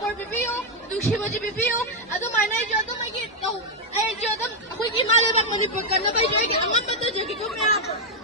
support bibiyo, nungshima ji bibiyo, adu manay jo adu magi to, ay jo adu ako ki malibak malipag ka na ba jo ki angam na to jo ki kumya,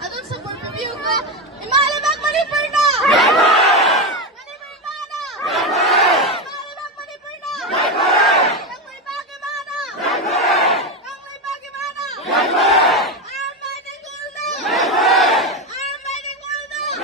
adu support bibiyo ko, malibak malipag na! Malipag na! Malibak malipag na! Ang malibak imana! Ang malibak imana! Ang mighty golden! Ang mighty golden!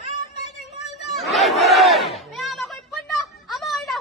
Ang mighty golden! Mayama ko'y puno! Amo ay na!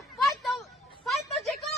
Fight to Jiko!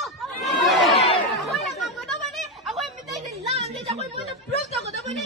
Ako lang ang kuda ba ni? Ako ay mitay din lang! Hindi ako'y muna proof to kuda ba ni?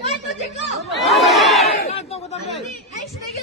Fight to Jiko! Ay, sige.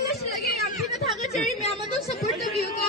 Ang pinathagan siya rin mayama doon sa Puerto View ko.